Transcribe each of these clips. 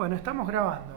Bueno, estamos grabando.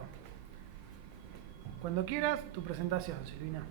Cuando quieras, tu presentación, Silvina.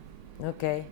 Ok.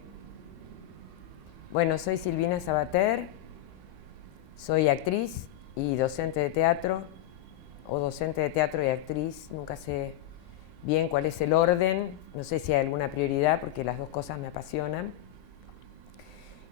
Bueno, soy Silvina Sabater, soy actriz y docente de teatro, o docente de teatro y actriz, nunca sé bien cuál es el orden, no sé si hay alguna prioridad porque las dos cosas me apasionan.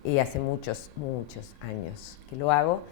Y hace muchos, muchos años que lo hago.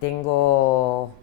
Tengo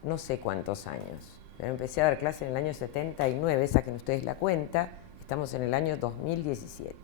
no sé cuántos años, pero empecé a dar clase en el año 79, saquen ustedes la cuenta, estamos en el año 2017.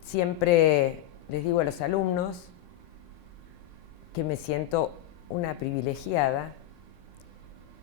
Siempre les digo a los alumnos que me siento una privilegiada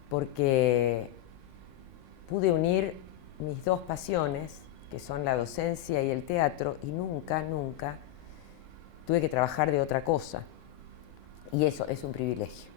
porque pude unir mis dos pasiones, que son la docencia y el teatro, y nunca, nunca tuve que trabajar de otra cosa. Y eso es un privilegio.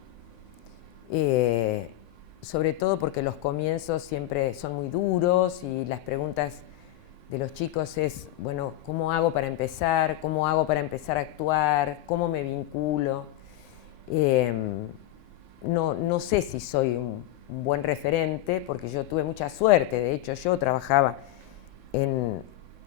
Sobre todo porque los comienzos siempre son muy duros y las preguntas de los chicos es, bueno, ¿cómo hago para empezar? ¿Cómo hago para empezar a actuar? ¿Cómo me vinculo? No sé si soy un buen referente porque yo tuve mucha suerte. De hecho, yo trabajaba en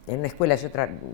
una escuela,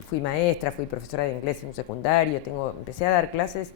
fui maestra, fui profesora de inglés en un secundario, empecé a dar clases,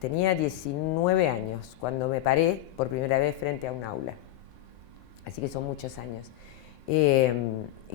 tenía 19 años cuando me paré por primera vez frente a un aula. Así que son muchos años. Y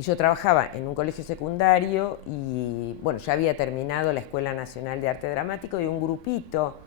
yo trabajaba en un colegio secundario y bueno, ya había terminado la Escuela Nacional de Arte Dramático y un grupito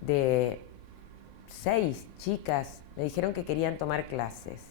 de 6 chicas me dijeron que querían tomar clases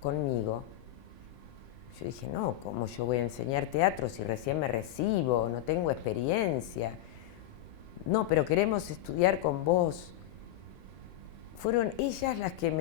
conmigo. Yo dije, no, ¿cómo yo voy a enseñar teatro si recién me recibo? No tengo experiencia. No, pero queremos estudiar con vos. Fueron ellas las que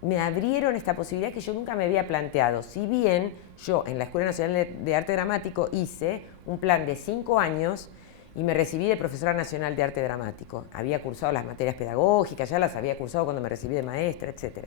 me abrieron esta posibilidad que yo nunca me había planteado. Si bien yo en la Escuela Nacional de Arte Dramático hice un plan de 5 años y me recibí de profesora nacional de arte dramático. Había cursado las materias pedagógicas, ya las había cursado cuando me recibí de maestra, etc.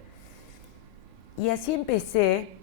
Y así empecé.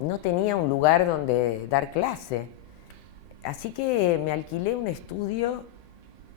No tenía un lugar donde dar clase. Así que me alquilé un estudio,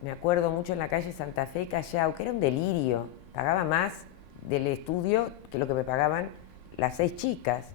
me acuerdo mucho, en la calle Santa Fe y Callao, que era un delirio. Pagaba más del estudio que lo que me pagaban las 6 chicas.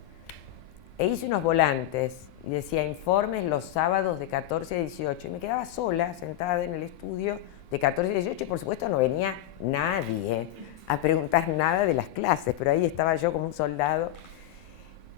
E hice unos volantes y decía informes los sábados de 14 a 18. Y me quedaba sola, sentada en el estudio de 14 a 18 y por supuesto no venía nadie a preguntar nada de las clases, pero ahí estaba yo como un soldado.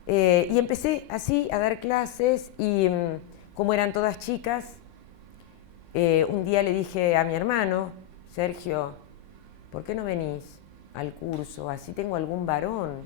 Y empecé así a dar clases y como eran todas chicas, un día le dije a mi hermano, Sergio, ¿por qué no venís al curso? Así tengo algún varón,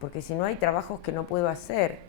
porque si no hay trabajos que no puedo hacer.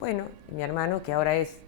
Bueno, mi hermano, que ahora es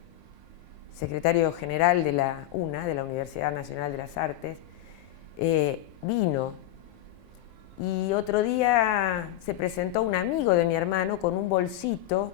secretario general de la UNA, de la Universidad Nacional de las Artes, vino. Y otro día se presentó un amigo de mi hermano con un bolsito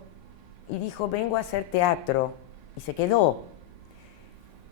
y dijo, vengo a hacer teatro. Y se quedó.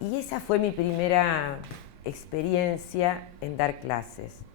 Y esa fue mi primera experiencia en dar clases.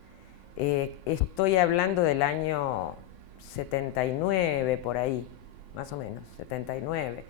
Estoy hablando del año 79, por ahí, más o menos, 79.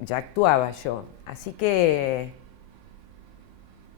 Ya actuaba yo. Así que,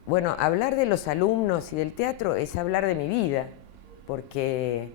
bueno, hablar de los alumnos y del teatro es hablar de mi vida, porque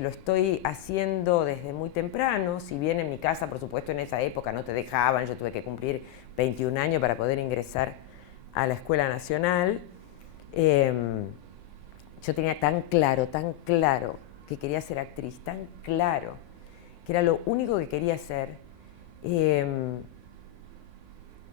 lo estoy haciendo desde muy temprano. Si bien en mi casa, por supuesto, en esa época no te dejaban, yo tuve que cumplir 21 años para poder ingresar a la Escuela Nacional. Yo tenía tan claro que quería ser actriz, tan claro, que era lo único que quería hacer,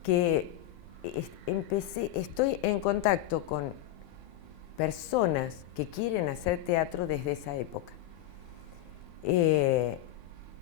que estoy en contacto con personas que quieren hacer teatro desde esa época.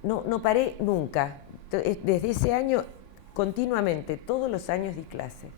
No paré nunca. Desde ese año, continuamente, todos los años di clase.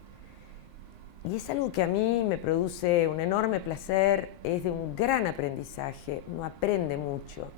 Y es algo que a mí me produce un enorme placer, es de un gran aprendizaje, uno aprende mucho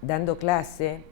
dando clase.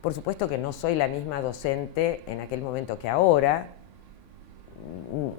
Por supuesto que no soy la misma docente en aquel momento que ahora,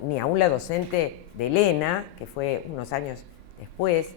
ni aún la docente de Elena, que fue unos años después.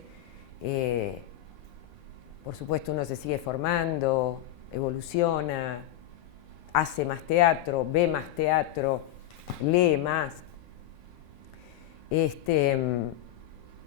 Por supuesto uno se sigue formando, evoluciona, hace más teatro, ve más teatro, lee más.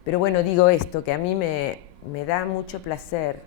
Pero bueno, digo esto, que a mí me da mucho placer.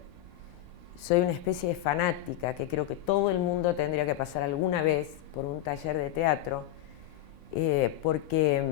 Soy una especie de fanática que creo que todo el mundo tendría que pasar alguna vez por un taller de teatro, porque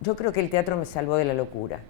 yo creo que el teatro me salvó de la locura.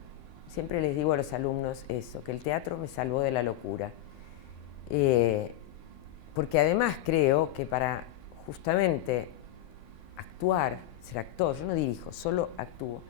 Siempre les digo a los alumnos eso, que el teatro me salvó de la locura. Porque además creo que para justamente actuar, ser actor, yo no dirijo, solo actúo,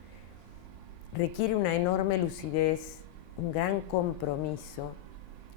requiere una enorme lucidez, un gran compromiso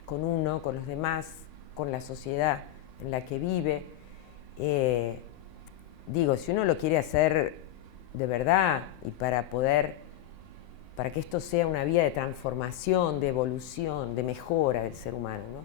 con uno, con los demás, con la sociedad en la que vive. Digo, si uno lo quiere hacer de verdad y para que esto sea una vía de transformación, de evolución, de mejora del ser humano, ¿no?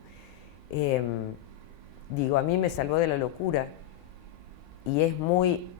Digo, a mí me salvó de la locura y es muy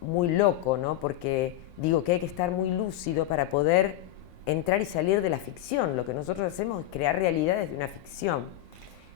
loco, ¿no? Porque digo que hay que estar muy lúcido para poder entrar y salir de la ficción. Lo que nosotros hacemos es crear realidades de una ficción.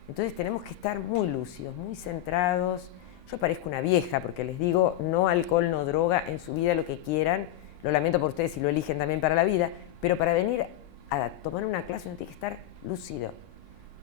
Entonces tenemos que estar muy lúcidos, muy centrados. Yo parezco una vieja porque les digo, no alcohol, no droga, en su vida lo que quieran. Lo lamento por ustedes si lo eligen también para la vida, pero para venir a tomar una clase uno tiene que estar lúcido,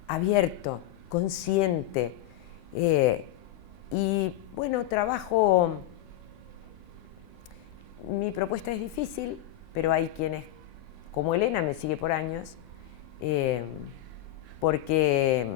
abierto, consciente. Y bueno, trabajo. Mi propuesta es difícil, pero hay quienes, como Elena, me sigue por años, porque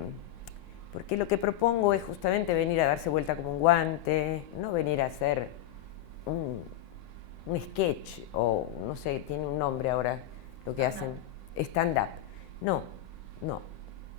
lo que propongo es justamente venir a darse vuelta como un guante, no venir a hacer un sketch, o no sé, tiene un nombre ahora lo que hacen, stand-up. No,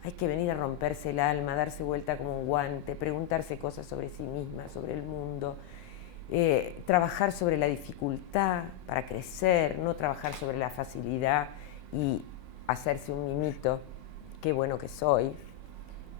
hay que venir a romperse el alma, darse vuelta como un guante, preguntarse cosas sobre sí misma, sobre el mundo, trabajar sobre la dificultad para crecer, no trabajar sobre la facilidad y hacerse un mimito, qué bueno que soy.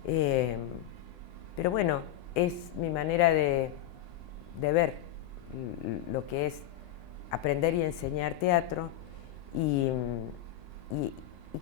Pero bueno, es mi manera de ver lo que es aprender y enseñar teatro y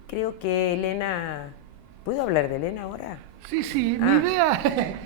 creo que Elena... ¿Puedo hablar de Elena ahora? Sí, mi idea es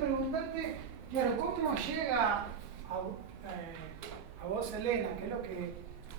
preguntarte, claro, ¿cómo llega a vos, Elena? ¿Qué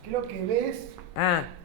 es lo que ves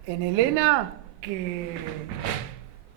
en Elena que...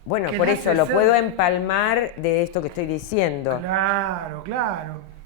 Bueno, por eso lo puedo empalmar de esto que estoy diciendo. Claro,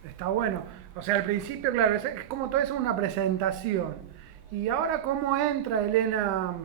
está bueno. O sea, al principio, claro, es como todo eso una presentación. Y ahora, ¿cómo entra Elena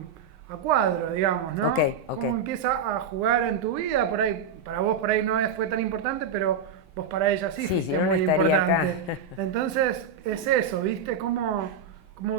a cuadro, digamos, ¿no? ¿Cómo empieza a jugar en tu vida? Por ahí, para vos por ahí no fue tan importante, pero vos para ella sí fuiste muy importante. Acá. Entonces, es eso, ¿viste? ¿Cómo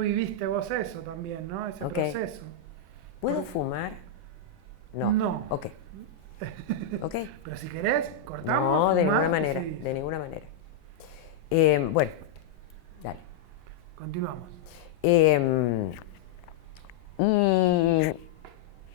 viviste vos eso también, ¿no? Ese proceso. ¿Puedo fumar? No. Ok. Pero si querés, cortamos. No, de ninguna manera, de ninguna manera. Bueno, dale. Continuamos. Y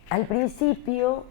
al principio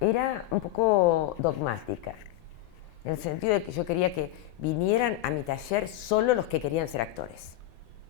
era un poco dogmática, en el sentido de que yo quería que vinieran a mi taller solo los que querían ser actores,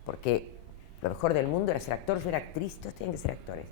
porque lo mejor del mundo era ser actor, yo era actriz, todos tenían que ser actores.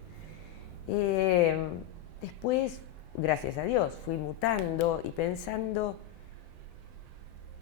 Después, gracias a Dios, fui mutando y pensando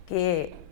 que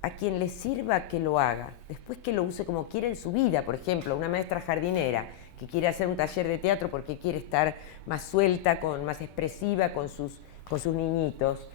a quien le sirva que lo haga, después que lo use como quiera en su vida. Por ejemplo, una maestra jardinera que quiere hacer un taller de teatro porque quiere estar más suelta, más expresiva con sus niñitos.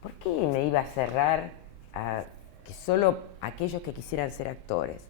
¿Por qué me iba a cerrar a que solo aquellos que quisieran ser actores?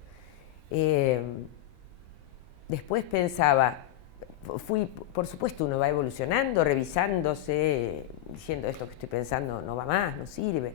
Después pensaba, por supuesto uno va evolucionando, revisándose, diciendo esto que estoy pensando no va más, no sirve.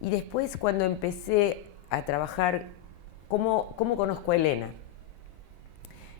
Y después cuando empecé a trabajar, ¿cómo conozco a Elena?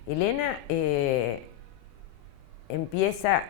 Elena empieza,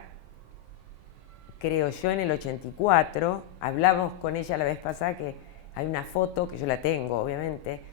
creo yo, en el 84, hablamos con ella la vez pasada, que hay una foto, que yo la tengo obviamente,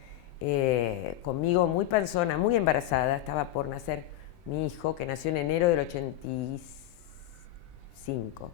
conmigo muy panzona, muy embarazada, estaba por nacer mi hijo, que nació en enero del 85.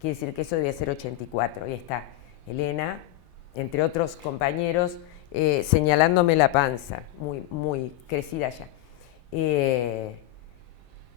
Quiere decir que eso debía ser 84. Y está Elena, entre otros compañeros, señalándome la panza, muy crecida ya.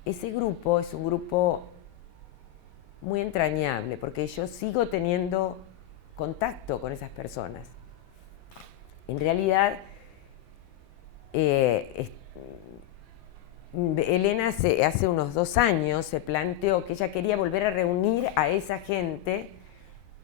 Ese grupo es un grupo muy entrañable, porque yo sigo teniendo contacto con esas personas. En realidad, Elena hace unos 2 años se planteó que ella quería volver a reunir a esa gente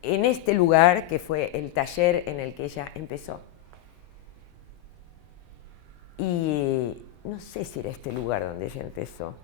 en este lugar que fue el taller en el que ella empezó. Y no sé si era este lugar donde ella empezó.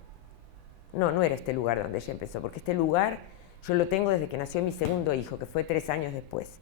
No, no era este lugar donde ella empezó, porque este lugar yo lo tengo desde que nació mi segundo hijo, que fue 3 años después.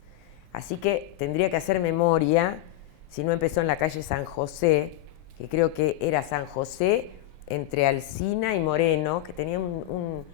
Así que tendría que hacer memoria, si no empezó en la calle San José, que creo que era San José, entre Alsina y Moreno, que tenía un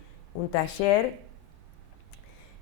taller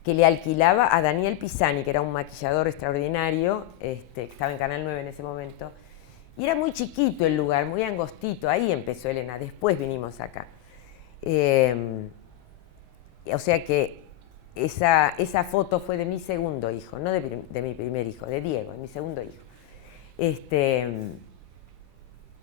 que le alquilaba a Daniel Pisani, que era un maquillador extraordinario, que estaba en Canal 9 en ese momento. Y era muy chiquito el lugar, muy angostito. Ahí empezó Elena, después vinimos acá. O sea que esa foto fue de mi segundo hijo, no de mi primer hijo, de Diego, de mi segundo hijo.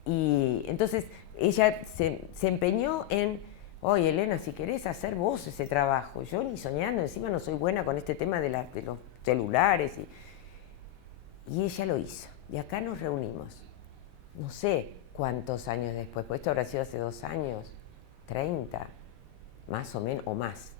Y entonces ella se empeñó en, oye Elena, si querés hacer vos ese trabajo. Yo ni soñando, encima no soy buena con este tema de los celulares. Y ella lo hizo. Y acá nos reunimos. No sé cuántos años después, pues esto habrá sido hace 2 años, 30, más o menos, o más.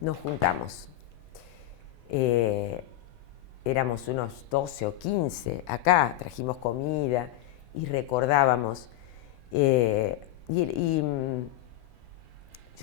Nos juntamos. Éramos unos 12 o 15 acá, trajimos comida y recordábamos. Yo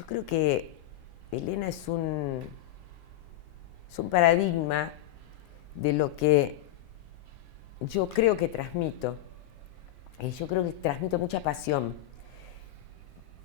creo que Elena es un paradigma de lo que yo creo que transmito. Yo creo que transmito mucha pasión,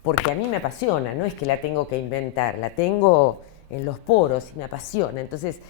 porque a mí me apasiona, no es que la tengo que inventar, la tengo en los poros y me apasiona. Entonces,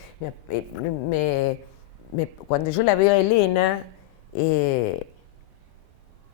cuando yo la veo a Elena,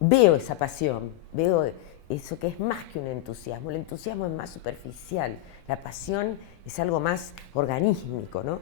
veo esa pasión, veo eso que es más que un entusiasmo. El entusiasmo es más superficial, la pasión es algo más organísmico, ¿no?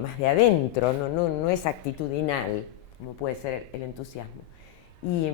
Más de adentro, no es actitudinal, como puede ser el entusiasmo. Y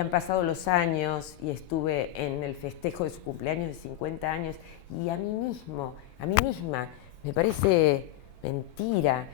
han pasado los años y estuve en el festejo de su cumpleaños de 50 años y a mí misma, me parece mentira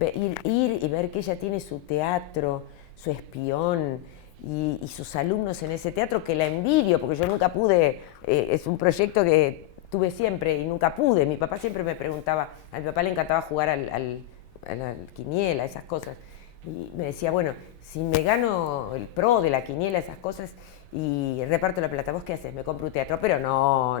ir y ver que ella tiene su teatro, su Espión y sus alumnos en ese teatro, que la envidio porque yo nunca pude, es un proyecto que tuve siempre y nunca pude. Mi papá siempre me preguntaba, a mi papá le encantaba jugar a la quiniela, esas cosas. Y me decía, bueno, si me gano el pro de la quiniela, esas cosas, y reparto la plata, ¿vos qué haces? Me compro un teatro. Pero no,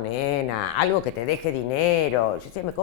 nena, algo que te deje dinero. Yo decía, me compro